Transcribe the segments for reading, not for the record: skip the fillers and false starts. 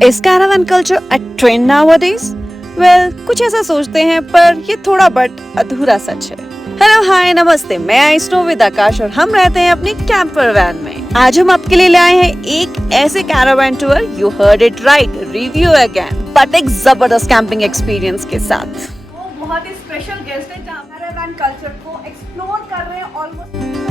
Is caravan culture a trend nowadays? Well, कुछ ऐसा सोचते हैं पर ये थोड़ा बट अधूरा सच है। हेलो हाय नमस्ते, मैं आई स्नो विद आकाश और हम रहते हैं अपनी कैंपर वैन में। आज हम आपके लिए लाए हैं एक ऐसे Caravan tour, you heard it right, review again, but एक जबरदस्त कैंपिंग एक्सपीरियंस के साथ। वो बहुत ही स्पेशल गेस्ट है जहाँ कैरावैन कल्चर को एक्सप्लोर कर रहे हैं ऑलमोस्ट।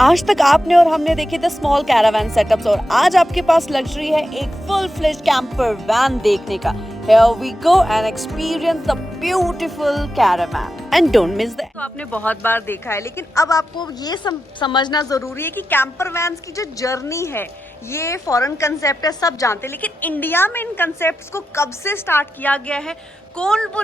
आज तक आपने और हमने देखे थे स्मॉल कैरावैन सेटअप्स और आज आपके पास लग्जरी है एक फुल फ्लेज्ड कैंपर वैन देखने का। Here we go and experience the beautiful caravan and don't miss that। तो आपने बहुत बार देखा है लेकिन अब आपको ये समझना जरूरी है कि कैंपर वैन्स की जो जर्नी है ये फॉरेन कंसेप्ट है, सब जानते हैं, लेकिन इंडिया में इन कंसेप्ट्स को कब से स्टार्ट किया गया है, कौन वो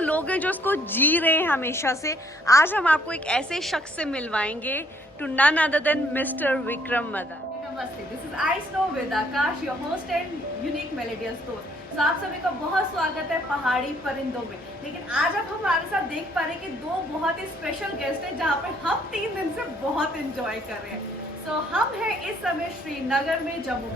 लोग हैं जो उसको जी रहे हैं हमेशा से। आज हम आपको एक ऐसे शख्स से मिलवाएंगे, to none other than mister Vikram Madan. नमस्ते, this is I snow with Akash, your host and unique melodious दोस्त। तो आप सभी का बहुत स्वागत है पहाड़ी परिंदों में। लेकिन आज आप हमारे साथ देख पा रहे हैं कि दो बहुत ही स्पेशल गेस्ट हैं जहाँ पे हम 3 दिन से बहुत एंजॉय कर रहे हैं। सो हम हैं इस समय श्रीनगर में, जम्मू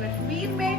कश्मीर में,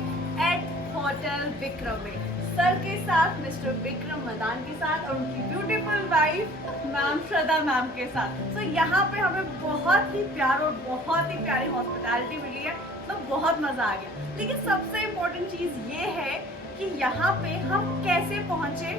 एट होटल विक्रम में, सर के साथ, मिस्टर विक्रम मदान के साथ और उनकी ब्यूटीफुल वाइफ मैम श्रद्धा मैम के साथ। तो यहाँ पे हमें बहुत ही प्यार और बहुत ही प्यारी हॉस्पिटैलिटी मिली है, तो बहुत मजा आ गया। लेकिन सबसे इम्पोर्टेंट चीज ये है कि यहाँ पे हम कैसे पहुंचे,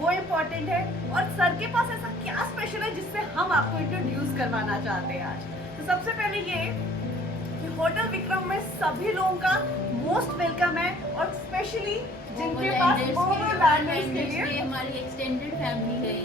वो इम्पोर्टेंट है। और सर के पास ऐसा क्या स्पेशल है जिससे हम आपको इंट्रोड्यूस करवाना चाहते हैं आज। तो सबसे पहले ये कि होटल विक्रम में सभी लोगों का मोस्ट वेलकम है और स्पेशली जिनके पास ओवरलैंडर्स के लिए हमारी एक्सटेंडेड फैमिली है,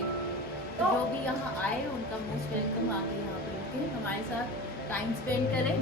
तो जो भी यहाँ आए उनका मोस्ट वेलकम। आके यहाँ पे रुके, हमारे साथ टाइम स्पेंड करें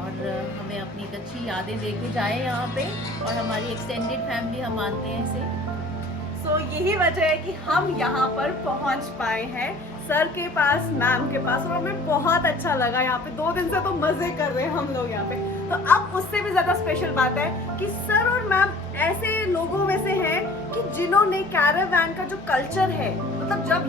और हमें अपनी एक अच्छी यादें देके जाए यहाँ पे। और हमारी एक्सटेंडेड फैमिली हम मानते हैं इसे। सो यही वजह है कि हम यहाँ पर पहुँच पाए हैं सर के पास, मैम के पास, और हमें बहुत अच्छा लगा। यहाँ पे 2 दिन से तो मजे कर रहे हैं हम लोग यहाँ पे। तो अब उससे भी ज्यादा स्पेशल बात है कि सर और मैम ऐसे लोगों में से हैं कि जिन्होंने कैरावैन का जो कल्चर है, मतलब जब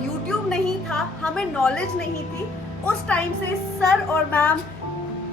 यूट्यूब नहीं था, हमें नॉलेज नहीं थी, उस टाइम से सर और मैम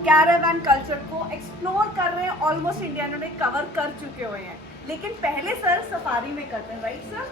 कैरावैन कल्चर को एक्सप्लोर कर रहे हैं। ऑलमोस्ट इंडिया ने कवर कर चुके हुए हैं। लेकिन पहले सर सफारी में करते हैं, राइट सर?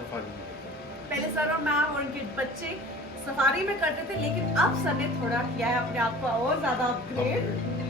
पहले सर और मैम और उनके बच्चे सफारी में करते थे, लेकिन अब सर ने थोड़ा किया है अपने आप को और ज्यादा अपग्रेड।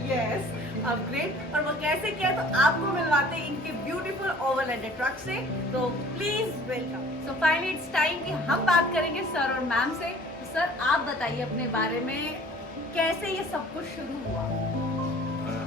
Yes, upgrade. और वो कैसे किया तो आपको मिलवाते हैं इनके ब्यूटीफुल ओवरलैंडर ट्रक से। तो please welcome. So finally it's time कि हम बात करेंगे सर और मैम से। सर आप बताइए अपने बारे में, कैसे ये सब कुछ शुरू हुआ?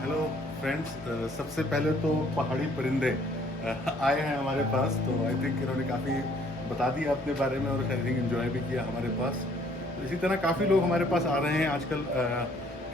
हेलो फ्रेंड्स, सबसे पहले तो पहाड़ी परिंदे आए हैं हमारे पास, तो आई थिंक इन्होंने काफ़ी बता दिया अपने बारे में और आई थिंक एंजॉय भी किया हमारे पास। तो इसी तरह काफ़ी लोग हमारे पास आ रहे हैं आजकल।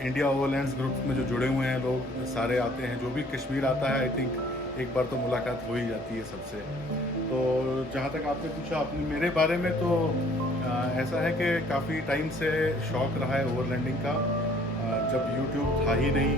इंडिया ओवरलैंड्स ग्रुप में जो जुड़े हुए हैं लोग सारे आते हैं, जो भी कश्मीर आता है आई थिंक एक बार तो मुलाकात हो ही जाती है सबसे। तो जहाँ तक आपने पूछा अपने मेरे बारे में, तो ऐसा है कि काफ़ी टाइम से शौक़ रहा है ओवरलैंडिंग का। जब यूट्यूब था ही नहीं,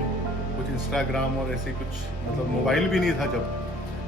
कुछ इंस्टाग्राम और ऐसे कुछ, मतलब मोबाइल भी नहीं था जब,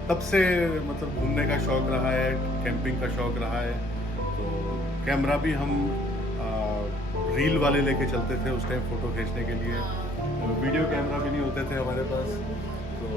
तब से मतलब घूमने का शौक़ रहा है, कैंपिंग का शौक़ रहा है। तो कैमरा भी हम रील वाले लेके चलते थे उस टाइम फ़ोटो खींचने के लिए। वीडियो कैमरा भी नहीं होते थे हमारे पास, तो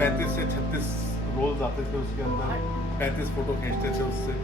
35 से 36 रोल्स आते थे उसके अंदर, 35 फ़ोटो खींचते थे उससे।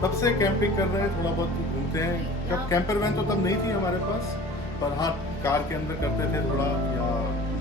तब से कैंपिंग कर रहे हैं, थोड़ा बहुत घूमते हैं। जब कैंपर वैन तो तब नहीं थी हमारे पास, पर हाँ कार के अंदर करते थे थोड़ा, या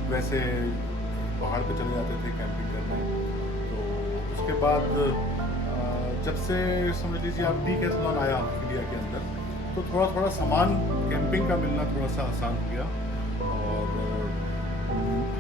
वैसे पहाड़ पे चले जाते थे कैंपिंग करने। तो उसके बाद जब से समझ लीजिए अब डीकैथलॉन आया इंडिया के अंदर, तो थोड़ा थोड़ा सामान कैंपिंग का मिलना थोड़ा सा आसान हो गया और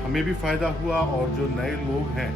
हमें भी फ़ायदा हुआ। और जो नए लोग हैं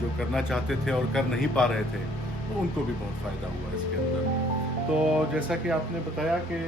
जो करना चाहते थे और कर नहीं पा रहे थे, तो उनको भी बहुत फ़ायदा हुआ इसके अंदर। तो जैसा कि आपने बताया कि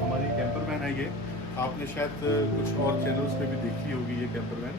हमारी कैंपर वैन है ये, आपने शायद कुछ और चैनल्स पे भी देखी होगी ये कैंपर वैन।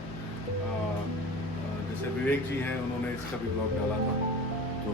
जैसे विवेक जी हैं, उन्होंने इसका भी ब्लॉग डाला था। तो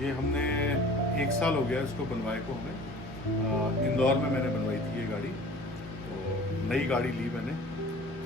ये हमने 1 साल हो गया इसको बनवाए को हमें। इंदौर में मैंने बनवाई थी ये गाड़ी। तो नई गाड़ी ली मैंने,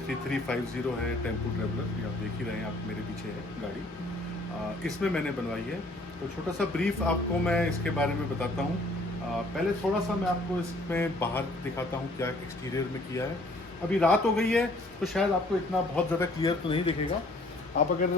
3350 है टेम्पो ट्रेवलर, ये आप देख ही रहे हैं, आप मेरे पीछे है गाड़ी। इसमें मैंने बनवाई है। तो छोटा सा ब्रीफ आपको मैं इसके बारे में बताता हूँ। पहले थोड़ा सा मैं आपको इसमें बाहर दिखाता हूँ क्या एक्सटीरियर में किया है। अभी रात हो गई है तो शायद आपको इतना बहुत ज़्यादा क्लियर तो नहीं दिखेगा। आप अगर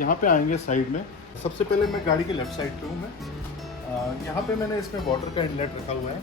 यहाँ पे आएंगे साइड में, सबसे पहले मैं गाड़ी के लेफ्ट साइड पे हूँ मैं। यहाँ पे मैंने इसमें वाटर का इनलेट रखा हुआ है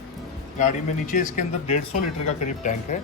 गाड़ी में। नीचे इसके अंदर 150 लीटर का करीब टैंक है,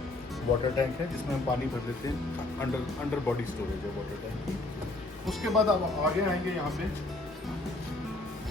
वाटर टैंक है, जिसमें हम पानी भर देते हैं। अंडर बॉडी स्टोरेज है वाटर टैंक की। उसके बाद आप आगे आएंगे यहाँ पे,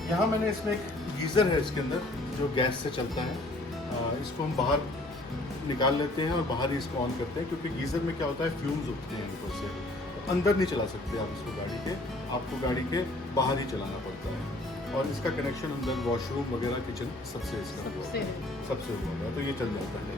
यहाँ मैंने इसमें एक गीज़र है इसके अंदर जो गैस से चलता है। इसको हम बाहर निकाल लेते हैं और बाहर ही इसको ऑन करते हैं, क्योंकि गीज़र में क्या होता है फ्यूम्स उठते हैं ऊपर से, तो अंदर नहीं चला सकते आप इसको गाड़ी के, आपको गाड़ी के बाहर ही चलाना पड़ता है। और इसका कनेक्शन अंदर वॉशरूम वगैरह किचन सबसे इसका सबसे हुआ है, तो ये चल जाता है।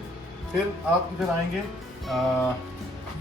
फिर आप इधर आएंगे,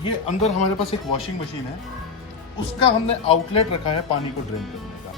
ये अंदर हमारे पास एक वॉशिंग मशीन है, उसका हमने आउटलेट रखा है पानी को ड्रेन करने का।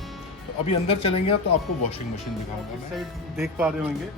तो अभी अंदर चलेंगे तो आपको वॉशिंग मशीन दिखाऊंगा। इस साइड देख पा रहे होंगे,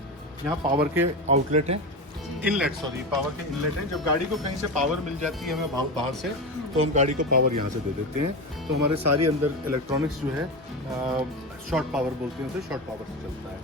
यहाँ पावर के आउटलेट हैं, इनलेट, सॉरी पावर के इनलेट हैं। जब गाड़ी को कहीं से पावर मिल जाती है हमें बाहर से, तो हम गाड़ी को पावर यहाँ से दे देते हैं। तो हमारे सारी अंदर इलेक्ट्रॉनिक्स जो है शॉर्ट पावर बोलते हैं उसे, शॉर्ट पावर से चलता है।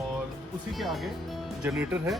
और उसी के आगे जनरेटर है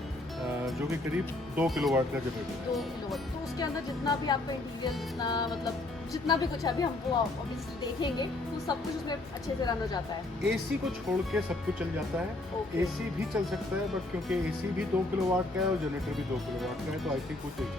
जो कि करीब 2 किलोवाट का जनरेटर है। 2 किलोवाट। तो उसके अंदर जितना भी आपका इंटीरियर, जितना मतलब जितना भी कुछ अभी हमको ऑब्वियसली देखेंगे, तो सब कुछ उसमें अच्छे से रन हो जाता है। एसी को छोड़ के सब कुछ चल जाता है। Okay. एसी भी चल सकता है, बट क्योंकि एसी भी 2 किलोवाट का है और जनरेटर भी 2 किलोवाट का है, तो आई थिंक कुछ एक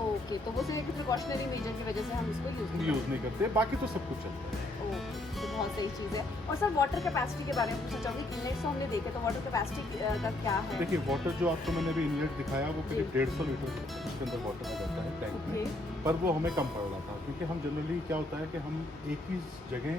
ओके, तो वो सिर्फ एक प्रिकॉशनरी मेजर की वजह से हम इसको यूज़ नहीं करते, बाकी तो सब कुछ चलता है। ओके, तो बहुत सही चीज़ है। और सर वाटर कैपेसिटी के बारे में पूछना चाहूँगी। इनलेट्स हमने देखे, तो वाटर कैपेसिटी का क्या है? देखिए, वाटर जो आपको मैंने अभी इनलेट दिखाया वो करीब 150 लीटर उसके अंदर वाटर आ जाता है टैंक में। पर वो हमें कम पड़ रहा था, क्योंकि हम जनरली क्या होता है कि हम एक ही जगह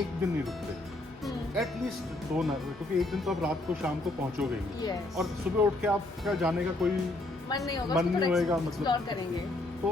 एक दिन नहीं रुकते, एटलीस्ट 2 ना, क्योंकि एक दिन तो आप रात को शाम को पहुँचोगे ही, और सुबह उठ के आपका जाने का कोई मन नहीं होगा, मतलब एक्सप्लोर करेंगे। तो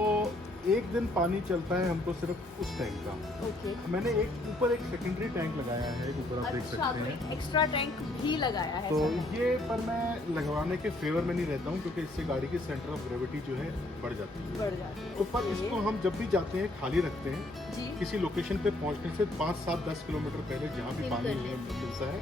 एक दिन पानी चलता है हमको सिर्फ उस टैंक का। ओके, मैंने एक ऊपर एक सेकेंडरी टैंक लगाया है, ऊपर आप देख अच्छा, सकते तो हैं। एक एक्स्ट्रा टैंक भी लगाया है तो सर। ये पर मैं लगवाने के फेवर में नहीं रहता हूँ, क्योंकि इससे गाड़ी की सेंटर ऑफ ग्रेविटी जो है बढ़ जाती है। बढ़ जाती है। तो पर इसको हम जब भी जाते हैं खाली रखते हैं, जी, किसी लोकेशन पे पहुंचने से 5, 7, 10 किलोमीटर पहले जहाँ भी Fill पानी कर लेते मिलता है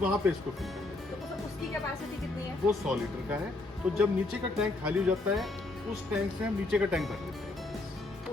वहाँ पे इसको फिल कर लेते हैं। तो उसकी कैपेसिटी कितनी है? वो 100 लीटर का है। तो जब नीचे का टैंक खाली हो जाता है, उस टैंक से हम नीचे का टैंक भर लेते हैं।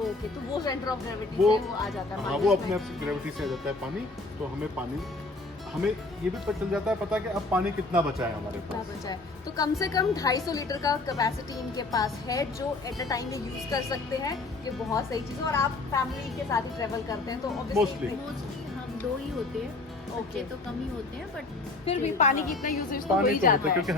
ओके, तो वो सेंटर ऑफ ग्रेविटी वो से वो आ जाता है। हाँ, वो अपने आप ग्रेविटी से आ जाता है पानी। तो हमें ये भी पता चल जाता है पता कि अब पानी कितना बचा है हमारे कितना पास। बचा है। तो कम से कम 250 लीटर का कैपेसिटी इनके पास है, जो एट अ टाइम ये यूज कर सकते हैं। ये बहुत सही चीज़ है। और आप फैमिली के साथ ही ट्रेवल करते हैं, तो Mostly. मोस्टली हम 2 ही होते हैं, ओके, तो कम ही होते हैं, बट फिर भी पानी की इतना यूजेज तो हो पानी ही तो होता जाता है, है। क्योंकि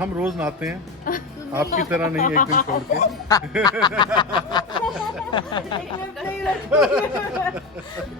हम रोज नहाते हैं, आपकी तरह नहीं एक दिन छोड़ के।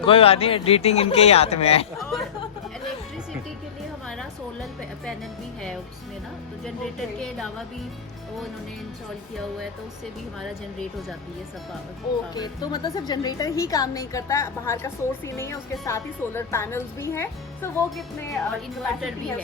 कोई बात नहीं, एडिटिंग इनके ही हाथ में है। इलेक्ट्रिसिटी के लिए हमारा सोलर पैनल भी है उसमें ना, तो जनरेटर Okay. के अलावा भी वो उन्होंने इंस्टॉल किया हुआ है, तो उससे भी हमारा जनरेट हो जाती है सब पावर। ओके, तो मतलब सिर्फ जनरेटर ही काम नहीं करता, बाहर का सोर्स ही नहीं है, उसके साथ ही सोलर पैनल्स भी हैं। तो वो कितने और इन्वर्टर भी है।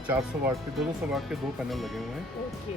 400 वाट के 200 वाट के 2 पैनल लगे हुए हैं। ओके,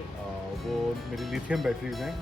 वो मेरी लिथियम बैटरीज हैं,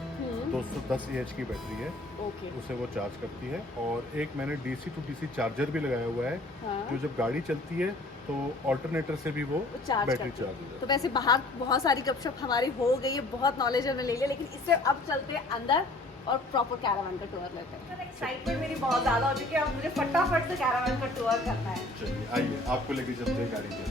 210 EH की बैटरी है, ओके, उसे वो चार्ज करती है। और एक मैंने DC to DC चार्जर भी लगाया हुआ है, हाँ। जो जब गाड़ी चलती है तो ऑल्टरनेटर से भी वो चार्ज बैटरी करते हैं। चार्ज तो वैसे बाहर बहुत सारी गपशप हमारी हो गई है, बहुत नॉलेज हमने ले लिया, लेकिन इससे अब चलते हैं अंदर और प्रॉपर कैरावान का टूर लेते हैं। एक्साइटमेंट मेरी बहुत ज़्यादा हो चुकी है, अब मुझे फटाफट से कैरावान का टूर करना है। चलिए आइए, आपको लेके चलते हैं गाड़ी पे।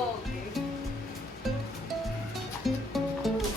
ओके,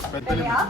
पहले पहले आप?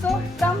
सो कम।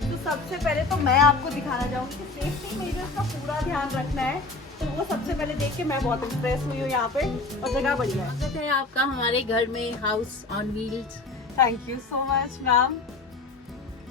तो सबसे पहले तो मैं आपको दिखाना चाहूँगी कि सेफ्टी मेजर्स का पूरा ध्यान रखना है। तो वो सबसे पहले देख के मैं बहुत इंप्रेस हुई हूँ यहाँ पे, और जगह बढ़िया है। स्वागत है आपका हमारे घर में, house on wheels. Thank you so much ma'am.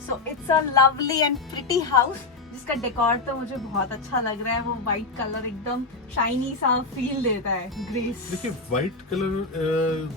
So it's a lovely and pretty house, जिसका डेकोर तो मुझे बहुत अच्छा लग रहा है। वो वाइट कलर एकदम शाइनी सा फील देता है, ग्रेस। देखिए, व्हाइट कलर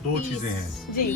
2 चीजें हैं। जी,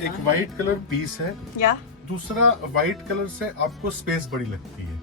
एक व्हाइट कलर पीस है, या दूसरा व्हाइट कलर से आपको स्पेस बड़ी लगती है।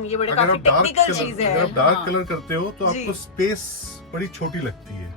ये बड़ी अगर काफी आप डार्क टेक्निकल कलर चीज अगर है। आप डार्क हाँ। कलर करते हो तो जी। आपको स्पेस बड़ी छोटी लगती है।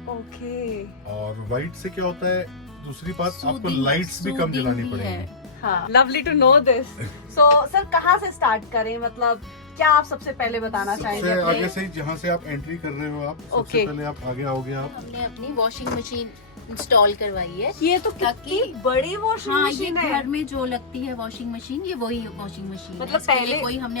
ओके, और व्हाइट से क्या होता है, दूसरी बात, आपको Soothing- लाइट्स भी कम soothing जलानी भी पड़ेगी। है। हाँ, lovely to know this. So sir, कहाँ से स्टार्ट करें? मतलब क्या आप सबसे पहले बताना चाहेंगे? सबसे आगे से जहाँ से आप एंट्री कर रहे हो, आप सबसे Okay. पहले आप आगे आओगे। आप हमने अपनी वॉशिंग मशीन इंस्टॉल करवाई है। ये तो ताकि कितनी बड़ी वॉशिंग हाँ, ये मशीन है। घर में जो लगती है वॉशिंग मशीन, ये वही वॉशिंग मशीन मतलब है। इसके लिए पहले- कोई हमने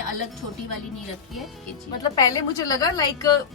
अलग छोटी वाली नहीं रखी है, ये चीज। मतलब पहले मुझे लगा लाइक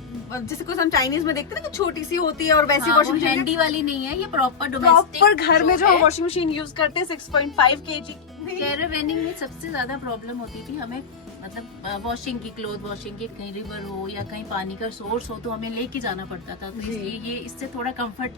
जैसे कुछ हम चाइनीज में देखते हैं ना, छोटी सी होती है और वैसी हाँ, वॉशिंग वो मशीन हैंडी वाली नहीं है, ये प्रॉपर डोमेस्टिक प्रॉपर घर में जो हम है। वॉशिंग मशीन यूज करते हैं 6.5 kg। कैरावेनिंग में सबसे ज्यादा प्रॉब्लम होती थी हमें, मतलब वॉशिंग की, क्लोथ वॉशिंग की, कहीं रिवर हो या कहीं पानी का सोर्स हो तो हमें लेके जाना पड़ता था। तो जी। इसलिए ये इससे थोड़ा कंफर्ट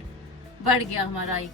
बढ़ गया हमारा एक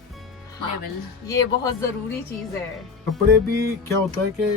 हाँ। लेवल। ये बहुत जरूरी चीज है। कपड़े भी क्या होता है कि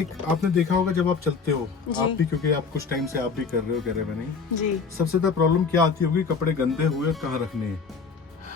एक आपने देखा होगा जब आप चलते हो, जी। आप भी, क्योंकि आप कुछ टाइम से आप भी कर रहे हो कैरावेनिंग, जी सबसे ज्यादा प्रॉब्लम क्या आती होगी, कपड़े गंदे हुए और कहाँ रखने हैं।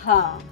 हाँ,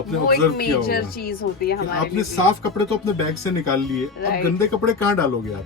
आपने वो एक ऑब्जर्व किया मेजर होगा चीज होती है कि हमारे आपने लिए। साफ कपड़े तो अपने बैग से निकाल लिए, अब Right. गंदे कपड़े कहाँ डालोगे आप?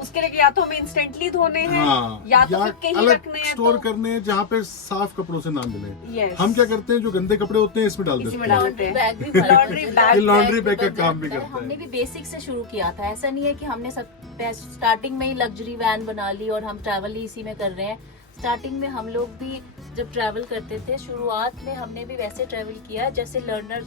उसके लिए या तो हमें इंस्टेंटली धोने हैं, हाँ, या तो फिर कहीं अलग रखने हैं स्टोर तो करने हैं जहाँ पे साफ कपड़ों से ना मिले। Yes. हम क्या करते हैं, जो गंदे कपड़े होते हैं इसमें डाल इसी देते में हैं। डाल लॉन्ड्री हैं। बैग भी भर लॉन्ड्री देते बैग- हैं। ये लॉन्ड्री बैग का बन काम भी जाता है। करता है। हमने भी बेसिक से शुरू किया था, ऐसा नहीं है कि हमने सब स्टार्टिंग में ही लग्जरी वैन बना ली और हम ट्रैवल ही इसी में कर रहे हैं। स्टार्टिंग में हम लोग भी जब ट्रैवल करते थे, शुरुआत में हमने भी वैसे ट्रैवल किया जैसे लर्नर्स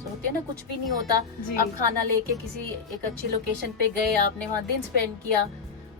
होते हैं ना, कुछ भी नहीं होता। जी। अब खाना लेके किसी एक अच्छी लोकेशन पे गए, आपने वहाँ दिन स्पेंड किया,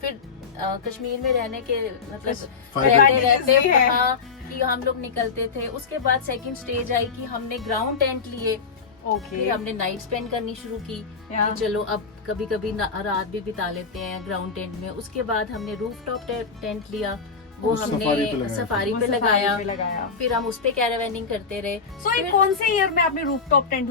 फिर कश्मीर में रहने के मतलब फायदे रहते भी रहते हैं। हाँ कि हम लोग निकलते थे। उसके बाद सेकंड स्टेज आई कि हमने ग्राउंड टेंट लिए, ओके फिर हमने नाइट स्पेंड करनी शुरू की या कि चलो अब कभी कभी रात भी बिता लेते हैं ग्राउंड टेंट में। उसके बाद हमने रूफटॉप टेंट लिया, वो और सफारी पे हमने लगाया। सफारी वो पे सफारी लगाया, पे लगाया। फिर हम उस पे कैरावेनिंग करते रहे। सो ये कौन से ईयर में आपने रूफटॉप टेंट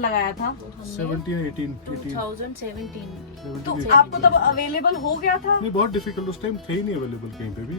लगाया था? तो हमने 17, 18, 2017 में। तो 17, आपको तब अवेलेबल हो गया था? नहीं, बहुत डिफिकल्ट, उस टाइम थे ही नहीं अवेलेबल कहीं पे भी।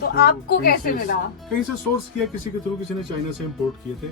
तो आपको कहीं कैसे से- मिला? कहीं से सोर्स किया किसी के थ्रू, किसी ने चाइना से इंपोर्ट किए थे,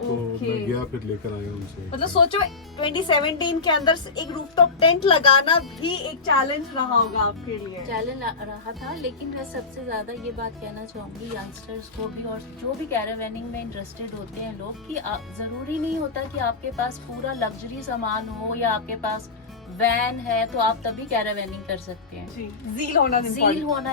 तो ओके। मैं गया फिर लेकर आया उनसे। मतलब सोचो 2017 के अंदर एक रूफटॉप टेंट लगाना भी एक चैलेंज रहा होगा आपके लिए। चैलेंज रहा था, लेकिन मैं सबसे ज्यादा ये बात कहना चाहूंगी यंगस्टर्स को भी और जो भी कैरावेनिंग में इंटरेस्टेड होते हैं लोग, कि जरूरी नहीं होता कि आपके पास पूरा लग्जरी सामान हो या आपके पास वैन है तो आप तभी कैरावेनिंग कर सकते हैं। जी, ज़ील होना ज़ील important। होना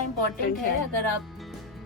इम्पोर्टेंट है। है। अगर आप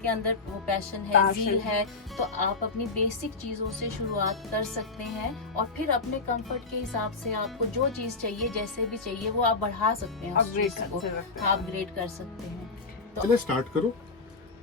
के अंदर वो पैशन है, Passion ज़ील है, तो आप अपनी बेसिक चीजों से शुरुआत कर सकते हैं और फिर अपने कंफर्ट के हिसाब से आपको जो चीज चाहिए, जैसे भी चाहिए, वो आप बढ़ा सकते हैं। उस Upgrade चीज़ को कर सकते हैं। हाँ, अपग्रेड कर सकते हैं। तो चले स्टार्ट करो,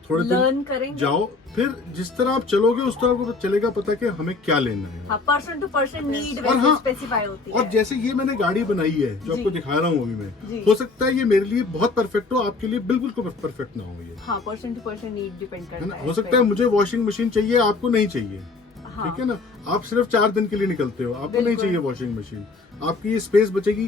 थोड़े दिन लर्न करेंगे। जाओ, फिर जिस तरह आप चलोगे उस तरह आपको चलेगा पता कि हमें क्या लेना है। हाँ, पर्सन टू पर्सन नीड और हाँ, स्पेसिफाई होती और है। जैसे ये मैंने गाड़ी बनाई है जो जी। आपको दिखा रहा हूँ अभी जी। मैं, हो सकता है ये मेरे लिए बहुत परफेक्ट हो, आपके लिए बिल्कुल परफेक्ट ना हो ये, हाँ, person to person need depend है करता ना। है। हो सकता है मुझे वॉशिंग मशीन चाहिए, आपको नहीं चाहिए, हाँ, ठीक है ना। आप सिर्फ 4 दिन के लिए निकलते हो, आपको नहीं बिल्कुल। चाहिए वॉशिंग मशीन, आपकी ये स्पेस बचेगी,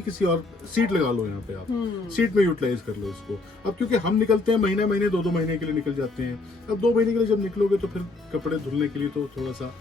किसी और सीट लगा लो यहाँ पे, आप सीट में यूटिलाइज कर लो इसको। अब क्योंकि हम निकलते हैं महीने 2-2 महीने के लिए निकल जाते हैं, अब 2 महीने के लिए जब निकलोगे तो फिर कपड़े धुलने के लिए तो थोड़ा सा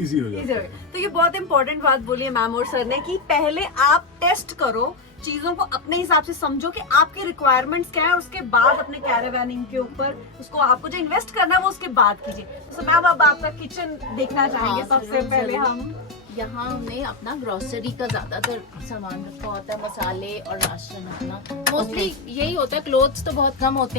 इजी हो जाता है। तो ये बहुत इंपॉर्टेंट बात बोली है मैम और सर ने कि पहले आप टेस्ट करो, चीजों को अपने हिसाब से समझो कि आपके रिक्वायरमेंट्स क्या है, और उसके बाद अपने कैरावेनिंग के ऊपर उसको आपको जो इन्वेस्ट करना है वो उसके बाद कीजिए। तो मैम अब आपका किचन देखना चाहेंगे हाँ, सबसे जरूर, पहले जरूर। हम। यहाँ हमने अपना ग्रोसरी का ज्यादातर सामान रखा होता है, मसाले और राशन अपना मोस्टली यही होता है। क्लोथ्स तो बहुत कम होते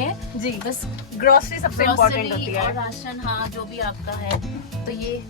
हैं जी, बस, ग्रोसरी सबसे इम्पोर्टेंट ग्रोसरी होती और है। राशन, हाँ जो भी आपका है। तो ये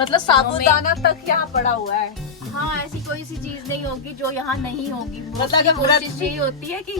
मतलब साबुदाना तक यहाँ पड़ा हुआ है। हाँ, ऐसी कोई सी चीज नहीं होगी जो यहाँ नहीं होगी। मतलब अगर व्रत कोशिश यही होती है कि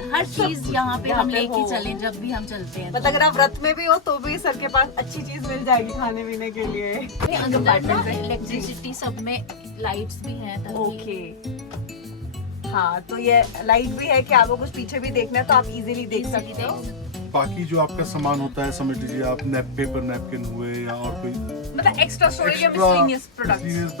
हर चीज यहाँ पे यहाँ हम पे लेके हो। चलें जब भी हम चलते हैं। मतलब अगर आप व्रत में भी हो तो भी सर के पास अच्छी चीज मिल जाएगी खाने पीने के लिए। तो अंदर ना Compartment है। इलेक्ट्रिसिटी सब में लाइट्स भी हैं ताकि ओके, हाँ, तो ये लाइट भी है कि आपको कुछ पीछे भी देखना है तो आप इजीली देख easily सकते हो। देख सकते हैं। बाकी जो आपका सामान होता है, समझ लीजिए आप पेपर नैपकिन हुए या और कोई मतलब एक्स्ट्रा स्टोरेज या एक्स्ट्रा मिसलेनियस प्रोडक्ट्स। miscellaneous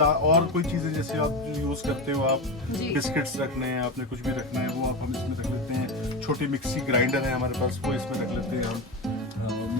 और कोई चीजें जैसे आप यूज करते हो, आप जी। बिस्किट्स रखने हैं, आपने कुछ भी रखना है वो आप हम इसमें रख लेते हैं। छोटी मिक्सी ग्राइंडर है हमारे पास, वो इसमें रख लेते हैं हम।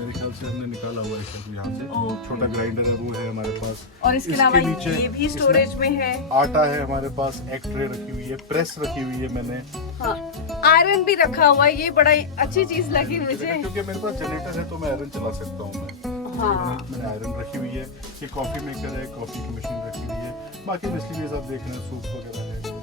मेरे ख्याल से हमने निकाला हुआ है शायद यहाँ से, ओके। छोटा ग्राइंडर है वो है हमारे पास। और इसके अलावा नीचे ये भी इसमें स्टोरेज में है। आटा है हमारे पास, एक ट्रे रखी हुई है, प्रेस रखी हुई है मैंने, हाँ, आयरन भी रखा हुआ है। ये बड़ा अच्छी चीज लगी मुझे। क्योंकि मेरे पास जनरेटर है तो मैं आयरन चला सकता हूँ मैं। हाँ, मैंने आयरन रखी हुई है। ये कॉफी मेकर है, कॉफी की मशीन रखी हुई है। बाकी मिसलेनियस आप देख रहे हैं, सूप वगैरह है।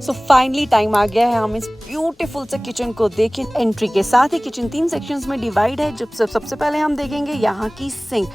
सो फाइनली टाइम आ गया है हम इस ब्यूटीफुल से किचन को देखें। एंट्री के साथ ही किचन 3 सेक्शंस में डिवाइड है। जब सबसे पहले हम देखेंगे यहाँ की सिंक।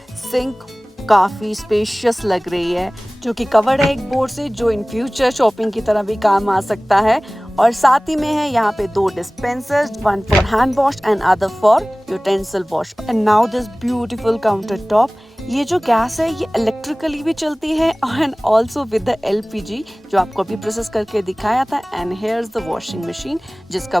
सिंक काफ़ी स्पेशियस लग रही है, जो कि कवर्ड है एक बोर्ड से, जो इन फ्यूचर शॉपिंग की तरह भी काम आ सकता है। और साथ ही में है यहाँ पे 2 dispensers, one for hand wash and other for utensil wash. And now this beautiful counter top. ये जो गैस है ये इलेक्ट्रिकली भी चलती है and also with the LPG, जो आपको अभी प्रोसेस करके दिखाया था। And hairs the washing machine, जिसका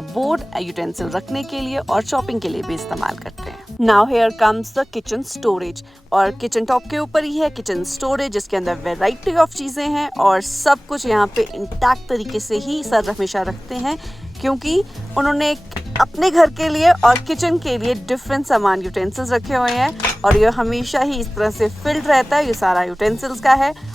बोर्ड यूटेंसिल रखने के लिए और शॉपिंग के लिए भी इस्तेमाल करते हैं। Now here comes the kitchen storage, और किचन टॉप के ऊपर ही है किचन स्टोरेज, जिसके अंदर वेराइटी ऑफ चीज़ें हैं और सब कुछ यहाँ पे इंटैक्ट तरीके से ही सर हमेशा रखते हैं, क्योंकि उन्होंने अपने घर के लिए और किचन के लिए डिफरेंट सामान यूटेंसिल्स रखे हुए हैं और ये हमेशा ही इस तरह से फिल्ड रहता है। ये सारा यूटेंसिल्स का है।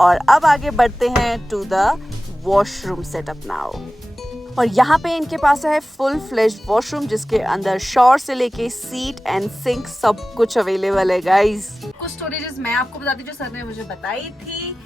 और अब आगे बढ़ते हैं to the washroom setup now. और यहाँ पे इनके पास है फुल फ्लेश्ड वॉशरूम, जिसके अंदर शॉवर से लेके सीट एंड सिंक सब कुछ अवेलेबल है गाइस। कुछ स्टोरेजेस मैं आपको बताती हूँ जो सर ने मुझे बताई थी।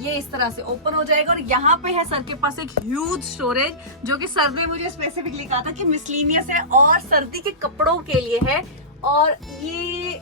ये इस तरह से ओपन हो जाएगा और यहाँ पे है सर के पास एक ह्यूज स्टोरेज, जो कि सर ने मुझे स्पेसिफिकली कहा था कि मिसलिनियस है और सर्दी के कपड़ों के लिए है। और ये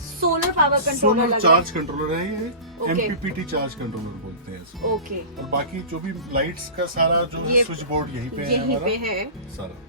solar power controller solar charge controller है ये। Okay. MPPT चार्ज कंट्रोलर बोलते हैं इसको। ओके, और बाकी जो भी लाइट्स का सारा जो ये स्विच बोर्ड यहीं पे है यहीं हमारा पे है। सारा।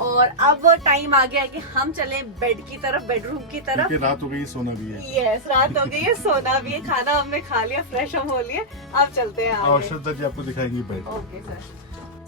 और अब टाइम आ गया है कि हम चले बेड की तरफ, बेडरूम की तरफ। क्योंकि रात हो गई, सोना भी है। यस, रात हो गई है, सोना भी है, खाना हमने खा लिया, फ्रेश हम हो लिए, अब चलते हैं और आगे। श्रद्धा जी आपको दिखाएंगी bed. Okay sir.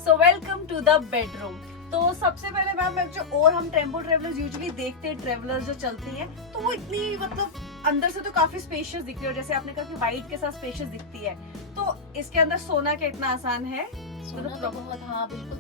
So welcome to the bedroom. तो सबसे पहले मैम जो और हम टेम्पो ट्रेवलर्स यूजुअली देखते हैं, ट्रेवलर्स जो चलती हैं, तो वो इतनी मतलब अंदर से तो काफी स्पेशियस दिखती है, और जैसे आपने कहा कि वाइट के साथ स्पेशियस दिखती है, तो इसके अंदर सोना क्या इतना आसान है? सोना तो बहुत, हाँ बिल्कुल,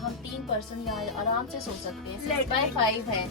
हम 3 पर्सन यहाँ आराम से सो सकते हैं। Let 6x5 है।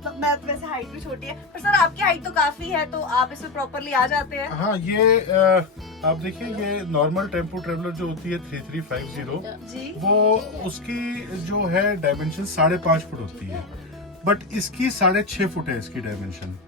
मतलब मैं तो वैसे हाइट भी छोटी है, पर सर आपकी हाइट तो काफी है, तो आप इसमें प्रॉपरली आ जाते हैं। हाँ, ये आप देखिए, ये नॉर्मल टेम्पो ट्रेवलर जो होती है 3350, जी, वो उसकी जो है डायमेंशन 5.5 फुट होती है, बट इसकी 6.5 फुट है इसकी डायमेंशन।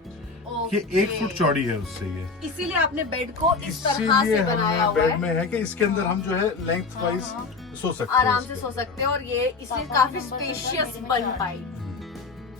ये 1 फुट चौड़ी है उससे ये। इसीलिए आपने बेड को इस तरह इसीलिए से बनाया हमने हुआ बेड है, में है कि इसके अंदर हम जो है लेंथ वाइज सो सकते हैं। आराम से इस पे। सो सकते हैं, और ये इसलिए पापा काफी नंबर स्पेशियस तो बन मेरे पाई।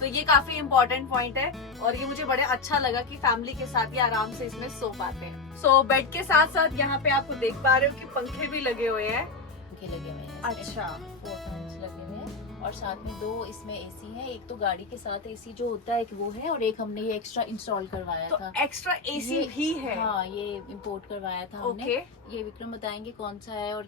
तो ये काफी इम्पोर्टेंट पॉइंट है, और ये मुझे बड़े अच्छा लगा कि फैमिली के साथ ही आराम से इसमें सो पाते हैं। सो बेड के साथ साथ यहाँ पे आपको देख पा रहे हो कि पंखे भी लगे हुए हैं। पंखे लगे हुए हैं। अच्छा, 4 फैंस लगे हुए हैं, और साथ में 2 इसमें एसी है। एक तो गाड़ी के साथ एसी जो होता है वो है, और एक हमने ये एक्स्ट्रा इंस्टॉल करवाया तो था। एक्स्ट्रा एसी ये- भी है। हाँ, ये इम्पोर्ट करवाया था हमने। ओके, ये विक्रम बताएंगे कौन सा है और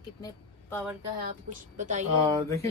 कितने पावर का है, आप कुछ बताइए। देखिए,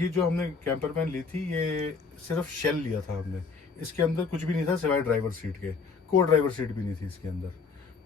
ये जो हमने कैंपर वैन ली थी, ये सिर्फ शेल लिया था हमने। इसके अंदर कुछ भी नहीं था सिवाय ड्राइवर सीट के। को ड्राइवर सीट भी नहीं थी इसके अंदर,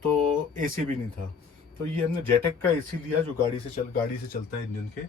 तो एसी भी नहीं था। तो ये हमने जेटेक का एसी लिया, जो गाड़ी से चलता है इंजन के।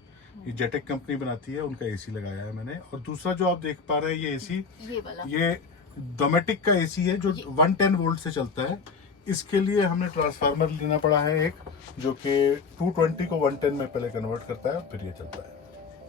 ये जेटेक कंपनी बनाती है, उनका एसी लगाया है मैंने। और दूसरा जो आप देख पा रहे हैं ये एसी, ये वाला ये डोमेटिक का एसी है, जो 110 वोल्ट से चलता है। इसके लिए हमने ट्रांसफार्मर लेना पड़ा है एक, जो कि 220 को 110 में पहले कन्वर्ट करता है, फिर ये चलता है।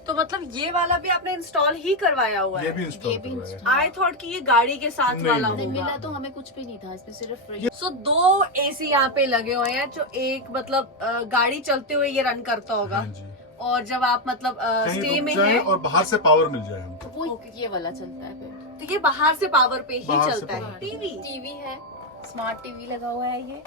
तो मतलब ये वाला भी आपने इंस्टॉल ही करवाया हुआ ये है? भी इंस्टॉल ये भी करवाया है। install- आई थॉट कि ये गाड़ी के साथ नहीं, वाला नहीं, नहीं, होगा। मिला तो हमें कुछ भी नहीं था इसमें, सिर्फ सो 2 एसी यहाँ पे लगे हुए हैं, जो एक मतलब गाड़ी चलते हुए ये रन करता होगा, हाँ जी। और जब आप मतलब कहीं स्टे रुक में जाए है और बाहर से पावर मिल जाए हमको। वो ये वाला चलता है फिर। तो ये बाहर से पावर पे ही बाहर से चलता है। power। टीवी, टीवी है, स्मार्ट टीवी लगा हुआ है ये।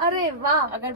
अरे वाह, अगर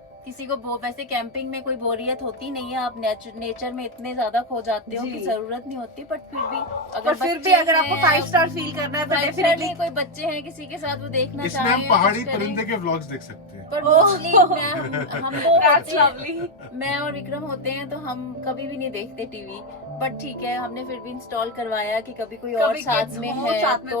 किसी को वैसे कैंपिंग में कोई बोरियत होती नहीं है, आप नेचर में इतने ज्यादा खो जाते हो जी। कि जरूरत नहीं होती, बट फिर भी पर फिर भी अगर आपको 5 स्टार फील करना है तो डेफिनेटली डेफिनेटली कोई बच्चे हैं किसी के साथ वो देखना इसमें चाहें हम पहाड़ी कुछ करें। परिंदे के व्लॉग्स देख सकते हैं। पर ओह। मोस्टली हम दो That's होते हैं, lovely। मैं और विक्रम होते हैं, तो हम कभी भी नहीं देखते टीवी। बट ठीक है, हमने फिर भी इंस्टॉल करवाया कि कभी कोई और कभी साथ kids में हो, है साथ में तो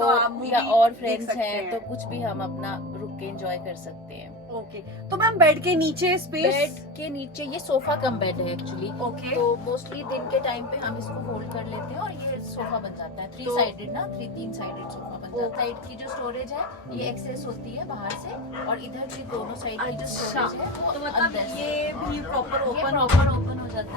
आप movie या और देख फ्रेंड्स सकते हैं हैं। तो कुछ भी हम अपना रुक के एंजॉय कर सकते हैं। ओके। तो मैम बेड के नीचे स्पेस? बेड के नीचे ये सोफा कम बेड है एक्चुअली। ओके। तो मोस्टली दिन के टाइम पे हम इसको होल्ड कर लेते हैं और ये सोफा बन जाता है। 3 साइडेड ना, 3 साइडेड सोफा बन जाता है। साइड की जो स्टोरेज है ये एक्सेस होती है बाहर से, और इधर की दोनों साइड की जो अच्छा, स्टोरेज है वो तो मतलब अंदर से। ये भी प्रॉपर ये ओपन प्रॉपर ओपन हो जाता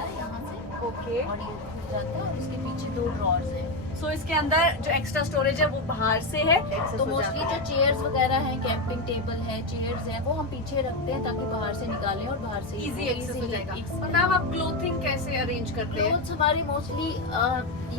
है यहाँ से, ओके। और ये खुल जाता है, और इसके पीछे 2 ड्रॉर्स हैं। सो इसके अंदर जो एक्स्ट्रा स्टोरेज है वो बाहर से है, तो मोस्टली जो चेयर्स वगैरह हैं, कैंपिंग टेबल है, चेयर्स हैं, वो हम पीछे रखते हैं ताकि बाहर से निकालें और बाहर से इजी एक्सेस हो जाएगा। easily- और मैम आप क्लोथिंग कैसे अरेंज करते हैं? क्लोथ्स हमारी मोस्टली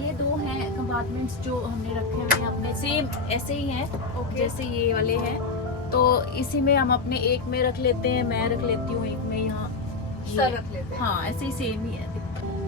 ये 2 हैं कंपार्टमेंट्स जो हमने रखे हुए हैं अपने, सेम ऐसे ही हैं ओके। जैसे ये वाले हैं। तो इसी में हम अपने एक में रख लेते हैं, मैं रख लेती हूँ एक में, यहाँ सर रख लेते हैं। हाँ ऐसे ही सेम ही है।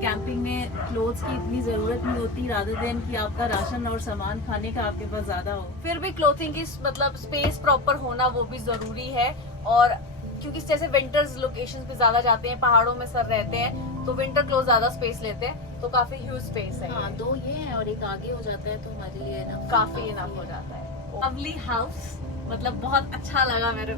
कैंपिंग में क्लोथ्स की इतनी जरूरत नहीं होती, रादर देन कि आपका राशन और सामान खाने का आपके पास ज्यादा हो। फिर भी क्लोथिंग की मतलब स्पेस प्रॉपर होना वो भी जरूरी है। और क्योंकि जैसे विंटर्स लोकेशंस पे ज्यादा जाते हैं, पहाड़ों में सर रहते हैं, तो विंटर क्लोथ ज्यादा स्पेस लेते हैं, तो काफी ह्यूज स्पेस है। हाँ 2 ये है और एक आगे हो जाता है, तो हमारे लिए ना काफी इनफ हो जाता है। लवली हाउस, मतलब बहुत अच्छा लगा मेरे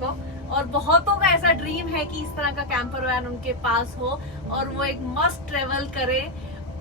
को। और बहुतों का ऐसा ड्रीम है कि इस तरह का कैंपर वैन उनके पास हो और वो एक मस्ट ट्रेवल करे।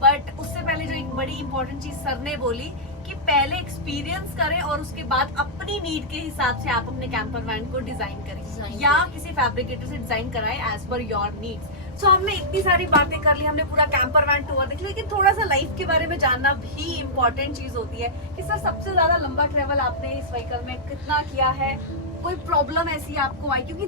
बट उससे पहले जो एक बड़ी इंपॉर्टेंट चीज सर ने बोली कि पहले एक्सपीरियंस करें और उसके बाद अपनी नीड के हिसाब से आप अपने कैंपर वैन को डिजाइन करें या किसी फैब्रिकेटर से डिजाइन कराएं एज पर योर नीड्स। सो हमने इतनी सारी बातें कर ली, हमने पूरा कैंपर वैन टूर देख लिया, लेकिन थोड़ा सा लाइफ के बारे में जानना भी इम्पोर्टेंट चीज होती है कि सर सबसे ज्यादा लंबा ट्रेवल आपने इस व्हीकल में कितना किया है, कोई प्रॉब्लम ऐसी आपको आई? क्योंकि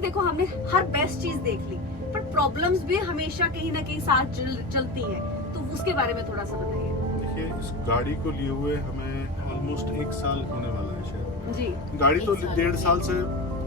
देखो हमने हर बेस्ट चीज देख ली, पर प्रॉब्लम्स भी हमेशा कहीं ना कहीं साथ चलती हैं, तो उसके बारे में थोड़ा सा बताइए। देखिए, इस गाड़ी को लिए हुए हमें ऑलमोस्ट 1 साल होने वाला है शायद। जी गाड़ी तो 1 साल 1.5 साल से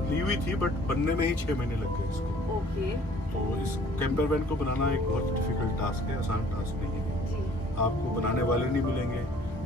ली हुई थी, बट बनने में ही 6 महीने लग गए इसको। ओके तो इस कैंपर वैन को बनाना एक बहुत डिफिकल्ट टास्क है, आसान टास्क नहीं है। जी आपको बनाने वाले नहीं मिलेंगे,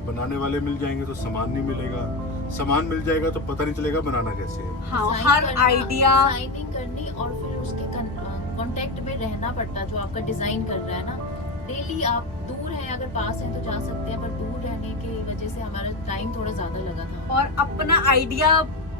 बनाने वाले मिल जाएंगे तो सामान नहीं मिलेगा, सामान मिल जाएगा तो पता नहीं चलेगा बनाना कैसे है। हाँ, डिजाइन हर करना, आइडिया डिजाइनिंग करनी और फिर उसके कांटेक्ट में रहना पड़ता है जो आपका डिजाइन कर रहा है ना। डेली आप दूर है, अगर पास है तो जा सकते हैं, पर दूर रहने की वजह से हमारा टाइम थोड़ा ज्यादा लगा था। और अपना आइडिया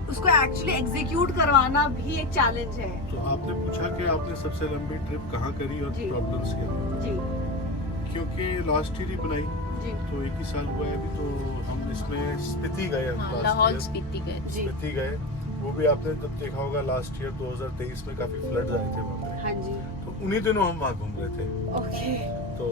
उसको एक्चुअली एग्जीक्यूट करवाना भी एक चैलेंज है। तो आपने पूछा कि आपने सबसे लंबी ट्रिप कहाँ करी और जी। प्रॉब्लम्स क्या, जी क्योंकि लास्ट ईयर ही बनाई जी तो 1 ही साल हुआ है अभी। तो हम इसमें स्पीति गए, हम हाँ, last लाहौल year स्पीति गए। जी। स्पीति गए। वो भी आपने जब देखा होगा लास्ट ईयर 2023 में काफी फ्लड्स आए थे वहाँ पे, हाँ जी तो उन्हीं दिनों हम वहाँ घूम रहे थे। ओके तो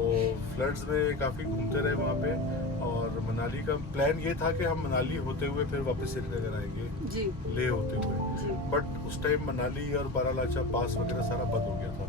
फ्लड्स में काफी घूमते रहे वहाँ पे। और मनाली का प्लान ये था कि हम मनाली होते हुए फिर वापस श्रीनगर आएंगे, जी ले होते हुए। जी बट उस टाइम मनाली और बारालाचा पास वगैरह सारा बंद हो गया था,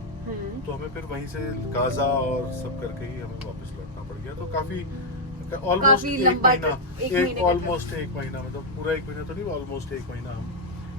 तो हमें फिर वहीं से गाजा और सब करके ही हमें वापस लौटना पड़ गया। तो काफी ऑलमोस्ट काफी 1 लंबा महीना, एक महीने का ऑलमोस्ट 1 महीना, मतलब पूरा 1 महीना तो नहीं, ऑलमोस्ट 1 महीना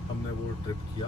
हमने वो ट्रिप किया।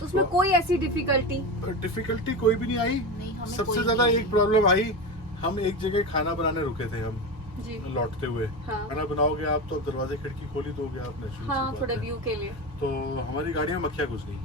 तो उसमें कोई ऐसी डिफिकल्टी? डिफिकल्टी कोई भी नहीं आई। नहीं, हमें सबसे कोई ज्यादा नहीं एक प्रॉब्लम आई, हम एक जगह खाना बनाने रुके थे हम जी लौटते हुए। हाँ खाना बनाओगे आप तो दरवाजे खिड़की खोली दोगे आप, नेचुरल सी हाँ बात थोड़े है। व्यू के लिए। तो हमारी गाड़ी में मक्खियाँ घुस गई।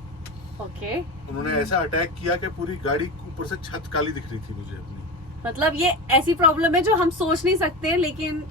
ओके उन्होंने ऐसा अटैक किया कि पूरी गाड़ी ऊपर से छत काली दिख रही थी मुझे अपनी। मतलब ये ऐसी प्रॉब्लम है जो हम सोच नहीं सकते, लेकिन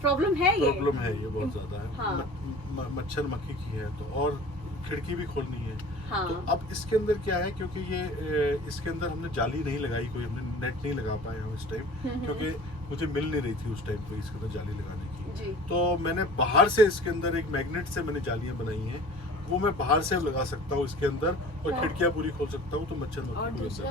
प्रॉब्लम है ये। प्रॉब्लम है ये बहुत ज्यादा है। हाँ। मच्छर मक्खी की है तो, और खिड़की भी खोलनी है। हाँ तो अब इसके अंदर क्या है, क्योंकि ये इसके अंदर हमने जाली नहीं लगाई, कोई हमने नेट नहीं लगा पाए हम इस टाइम, क्योंकि मुझे मिल नहीं रही थी उस टाइम पे इसके अंदर जाली लगाने की। जी तो मैंने बाहर से इसके अंदर एक मैग्नेट से मैंने जालियां बनाई हैं, वो मैं बाहर से लगा सकता हूँ इसके अंदर, और हाँ। खिड़कियां पूरी खोल सकता हूँ, तो मच्छर और मक्खी भी दूसरा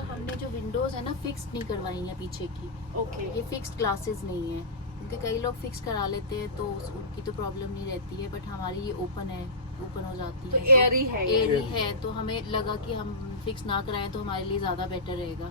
अंदर नहीं हमने जो विंडोज है ना फिक्स नहीं करवाई है पीछे की, ओके ये फिक्स्ड ग्लासेस नहीं है, क्योंकि कई लोग फिक्स करा लेते हैं तो उनकी तो प्रॉब्लम नहीं रहती है, बट हमारी ये ओपन है, ओपन हो जाती तो है, एयरी है ये। एयरी है, तो हमें लगा कि हम फिक्स ना कराएं तो हमारे लिए ज्यादा बेटर रहेगा।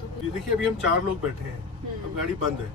तो ये देखिए अभी हम 4 लोग बैठे हैं, हम्म। अब गाड़ी बंद है,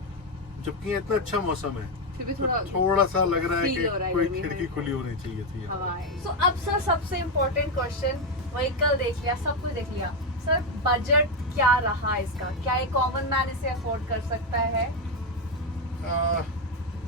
जबकि इतना अच्छा मौसम है, फिर भी तो थोड़ा थोड़ा सा लग रहा है feel हो रहा कि है कोई गर्मी में। खिड़की खुली होनी चाहिए थी यहाँ। हवाएं। So, अब सर सबसे इम्पोर्टेंट क्वेश्चन, व्हीकल देख लिया, सब कुछ देख लिया, सर बजट क्या रहा इसका? क्या एक कॉमन मैन इसे अफोर्ड कर सकता है?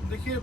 देखिए,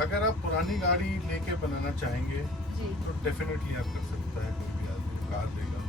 अगर आप पुरानी गाड़ी लेके बनाना चाहेंगे जी तो डेफिनेटली आप कर सकता है, कोई भी आदमी कार लेगा,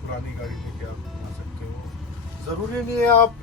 पुरानी गाड़ी लेके आप बना सकते हो। ज़रूरी नहीं है आप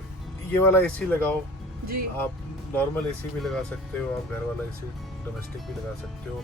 ये वाला एसी लगाओ, जी आप नॉर्मल एसी भी लगा सकते हो, आप घर वाला एसी डोमेस्टिक भी लगा सकते हो।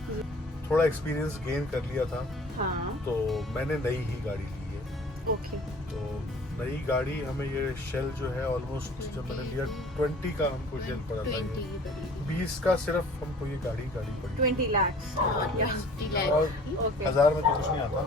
थोड़ा एक्सपीरियंस गेन कर लिया था, हाँ तो मैंने नई ही गाड़ी ली है। ओके तो नई गाड़ी हमें ये शेल जो है ऑलमोस्ट जब मैंने लिया 20 का हमको शेल पड़ा था, 20 ये करीब। 20 का सिर्फ हमको ये गाड़ी पड़ी। 20 lakhs हाँ, Yeah. 20 और लाख की। ओके 1000 में तो कुछ नहीं आता।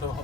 तो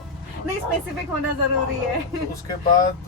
नहीं, स्पेसिफिक होना जरूरी है। उसके बाद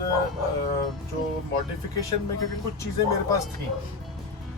जो मॉडिफिकेशन में, क्योंकि कुछ चीज़ें मेरे पास थी,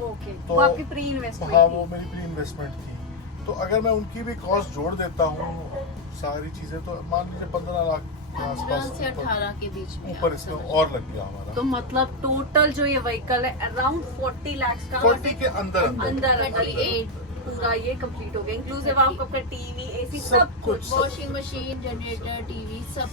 ओके तो वो आपकी प्री इन्वेस्टमेंट हाँ वो मेरी प्री इन्वेस्टमेंट थी, तो अगर मैं उनकी भी कॉस्ट जोड़ देता हूँ सारी चीज़ें, तो मान लीजिए 15 लाख के 15 आसपास से 18 के बीच में ऊपर आप इसमें समझ और लग गया हमारा। तो मतलब टोटल जो ये व्हीकल है अराउंड 40 lakhs का 40 के अंदर अंदर 28 पूरा ये कंप्लीट हो गया, इंक्लूसिव आपको आपका टीवी, एसी, सब कुछ। वॉशिंग मशीन, जनरेटर, टीवी, सब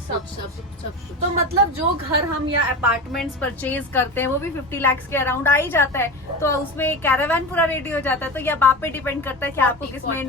कुछ। तो मतलब जो घर हम या अपार्टमेंट्स परचेज करते हैं वो भी 50 लाख के अराउंड आ ही जाता है, तो उसमें कैरावान पूरा रेडी हो जाता है। तो ये अब आप पे डिपेंड करता है कि आपको किसमें,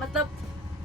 मतलब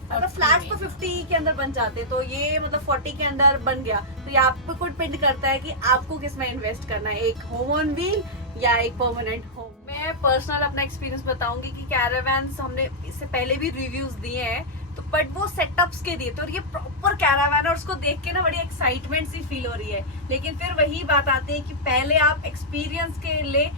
अगर फ्लैट्स तो 50 के अंदर बन जाते हैं, तो ये मतलब 40 के अंदर बन गया, तो ये आप पे को डिपेंड करता है कि आपको किसमें इन्वेस्ट करना है, एक होम ऑन व्हील या एक परमानेंट होम। मैं पर्सनल अपना एक्सपीरियंस बताऊंगी कि कैरावान्स हमने इससे पहले भी रिव्यूज दिए हैं, तो बट वो सेटअप्स के दिए थे, और ये प्रॉपर कैरावान है और उसको देख के ना बड़ी एक्साइटमेंट सी फील हो रही है। लेकिन फिर वही बात आती है कि पहले आप एक्सपीरियंस के लिए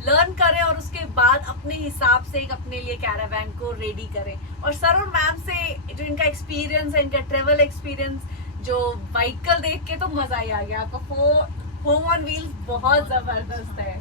लर्न करें और उसके बाद अपने हिसाब से अपने लिए कैरावान को रेडी करें। और सर और मैम से जो इनका एक्सपीरियंस है, इनका ट्रेवल एक्सपीरियंस, जो व्हीकल देख के तो मजा ही आ गया। आपका होम ऑन व्हील्स बहुत जबरदस्त है।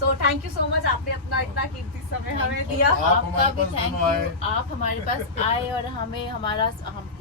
So thank you so much, आपने अपना इतना कीमती समय हमें दिया। आप आपका हमारे भी पास थैंक दोनों आए। यू, आप हमारे पास आए और हमें हम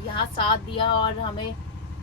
यहाँ साथ दिया और हमें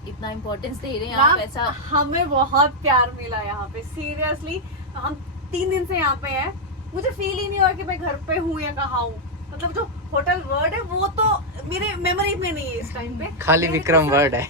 इतना इम्पोर्टेंस दे रहे हैं आप। मैम, ऐसा हमें बहुत प्यार मिला यहाँ पे, सीरियसली। हम 3 दिन से यहाँ पे हैं, मुझे फील ही नहीं हुआ कि मैं घर पे हूँ या कहाँ हूँ। मतलब जो होटल वर्ड है वो तो मेरे मेमोरी में नहीं है इस टाइम पे। खाली मेरे विक्रम को वर्ड है,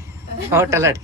होटल हट।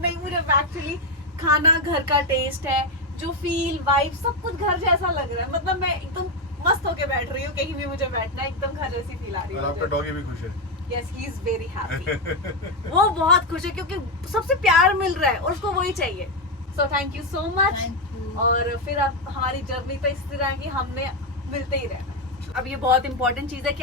नहीं, मुझे एक्चुअली खाना घर का टेस्ट है, जो फील वाइब सब कुछ घर जैसा लग रहा है। मतलब मैं एकदम मस्त होके बैठ रही हूँ, कहीं भी मुझे बैठना है एकदम घर जैसी फील आ रही और आपका है। डॉगी भी खुश है। Yes, he is very happy. वो बहुत खुश है क्योंकि सबसे प्यार मिल रहा है और उसको वही चाहिए। So thank you so much. Thank you. और फिर अब हमारी जर्नी तो इस तरह की हमने मिलते ही रहना। अब ये बहुत इंपॉर्टेंट चीज है कि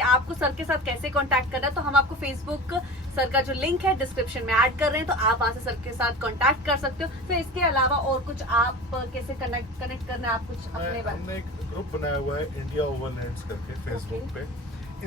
आपको सर के साथ कैसे कांटेक्ट करना है, तो हम आपको फेसबुक सर का जो लिंक है डिस्क्रिप्शन में ऐड कर रहे हैं, तो आप वहां से सर के साथ कांटेक्ट कर सकते हो। फिर इसके अलावा और कुछ आप कैसे कनेक्ट करना है, आप कुछ अपने बारे हमने एक ग्रुप बनाया हुआ है इंडिया ओवरलैंड्स करके फेसबुक पे।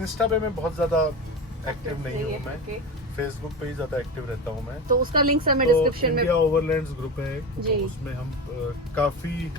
इंस्टा पे मैं बहुत ज्यादा एक्टिव नहीं हूँ, मैं Okay. फेसबुक पे ही ज्यादा एक्टिव रहता हूँ मैं। तो उसका लिंक सर मैं तो डिस्क्रिप्शन में। इंडिया ओवरलैंड्स ग्रुप है, जी। तो उसमें हम काफी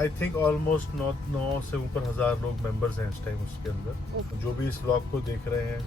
आई थिंक ऑलमोस्ट 9 से ऊपर 1000 लोग मेंबर्स हैं इस टाइम उसके अंदर। जो भी इस व्लॉग को देख रहे हैं,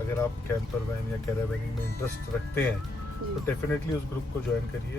अगर आप कैंपर वैन या कैरावैनिंग में इंटरेस्ट रखते हैं तो डेफिनेटली उस ग्रुप को ज्वाइन करिए।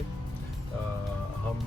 हम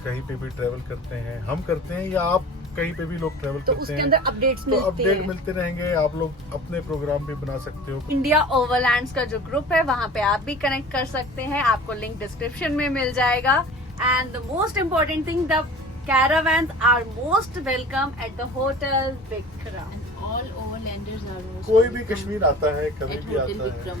कहीं पे भी ट्रैवल करते हैं, हम करते हैं या आप कहीं पे भी लोग ट्रैवल तो करते उसके हैं, अंदर अपडेट्स तो मिलते अपडेट हैं। मिलते रहेंगे। आप लोग अपने प्रोग्राम भी बना सकते हो। इंडिया ओवरलैंड्स का जो ग्रुप है वहां पे आप भी कनेक्ट कर सकते हैं, आपको लिंक डिस्क्रिप्शन में मिल जाएगा। And the most important thing, the caravans are most welcome at the hotel Vikram. All overlanders are most कोई भी welcome कश्मीर आता है, कभी at भी Hotel आता है, Vikram.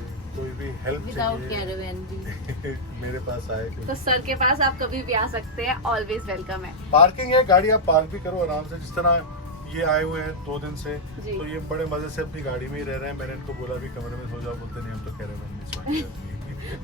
कोई भी हेल्प without चाहिए caravan भी। मेरे पास आए। तो सर के पास आप कभी भी आ सकते हैं, ऑलवेज वेलकम है। पार्किंग है, गाड़ी आप पार्क भी करो आराम से। जिस तरह ये आए हुए हैं 2 दिन से, जी। तो ये बड़े मजे से अपनी गाड़ी में ही रह रहे हैं। मैंने इनको बोला भी कमरे में सो जाओ, बोलते नहीं हम तो कैरावन में सोएंगे।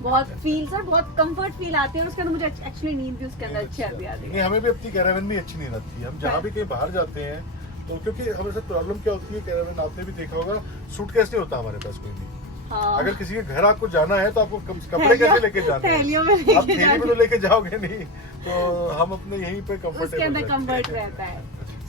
बहुत फील सर, बहुत कंफर्ट फील आती है और उसके अंदर मुझे एक्चुअली नींद भी उसके अंदर अच्छी आती है। नहीं, हमें भी अपनी कैरावन में अच्छी नींद आती है। हम जहाँ भी कहीं बाहर जाते हैं तो, क्योंकि हमारे साथ प्रॉब्लम क्या होती है, कैरावन आपने भी देखा होगा, सूटकेस नहीं होता हमारे पास कोई भी। हाँ। अगर किसी के घर आपको जाना है तो आपको कपड़े कैसे लेके जाने हैं? थैलियों में आप लेके थैली में तो जाने, लेके जाओगे नहीं, तो हम अपने यहीं पे उसके कंफर्टेबल अंदर कंफर्ट रहता है।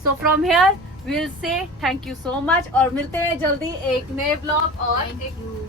So from here will say thank you so much और मिलते हैं जल्दी एक नए ब्लॉग और Thank एक you.